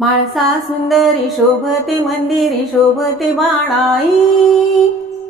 माळसा सुंदरी शोभते मंदिरी शोभते बाणाई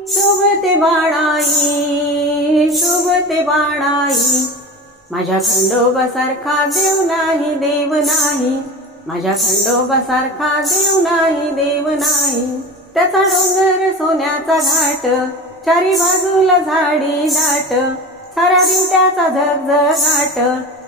शोभते बाणाई शोभते बाणाई। माझ्या खंडोबासारखा देव नाही देव नाही, माझ्या खंडोबासारखा देव नाही देव नाही। त्याचा डोंगर सोन्याचा घाट, चारी बाजूला झाडी दाट, सारा दिवट्याचा झगझगाट,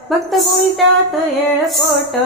भक्त बोलत्यात येळकोट।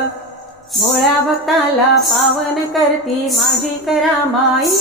भोळ्या भक्ताला पावन करती माझी करामाई,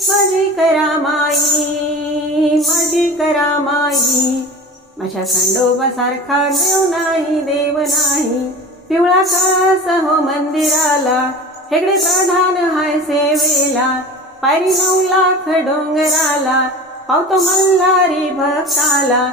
माझी करामाई, माझी करामाई। माझ्या खंडोबासारखा देव नाही देव नाही। पिवळा कास हो मंदिराला, हेगडे प्रधान हाय सेवेला, पायरी 9 लाख डोंगराला, पावतो मल्हारी भक्ताला।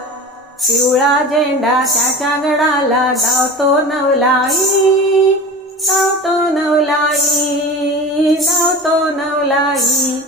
पिवळा झेंडा त्याच्या गडाला, धावतो नवलाई, धावतो नवलाई, धावतो नवलाई।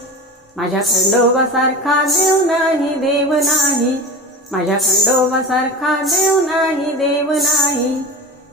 माझ्या खंडोबासारखा देव नाही देव नाही, माझ्या खंडोबासारखा देव नाही देव नाही।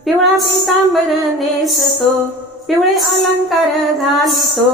पिवळा पितांबर नेसतो, पिवळे अलंकार घालितो,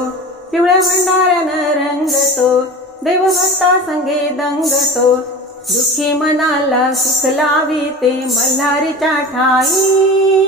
पिवळ्या भंडाऱ्यानं रंगतो, देवभक्ता संगे दंगतो। दुःखी मनाला सुख लाविते मल्हारीच्या ठाई,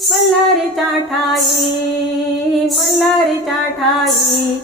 मल्हारीच्या ठाई, मल्हारीच्या ठाई।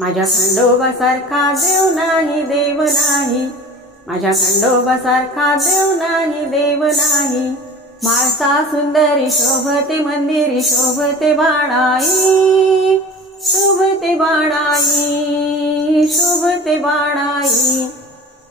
माझ्या खंडोबासारखा देव नाही देव नाही, माझ्या खंडोबासारखा देव नाही देव नाही। माळसा सुंदरी शोभते मंदिरी शोभते बाणाई शोभते बाणाई शोभते बाणाई।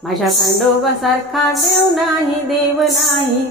माझ्या खंडोबासारखा देव नाही देव नाही,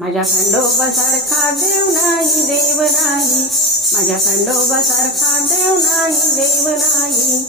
माझ्या खंडोबासारखा देव नाही देव नाही, माझ्या खंडोबासारखा देव नाही देव नाही।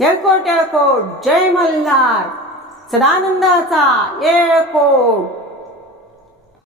येळकोट येळकोट जय मल्हार, सदानंदाचा येळकोट।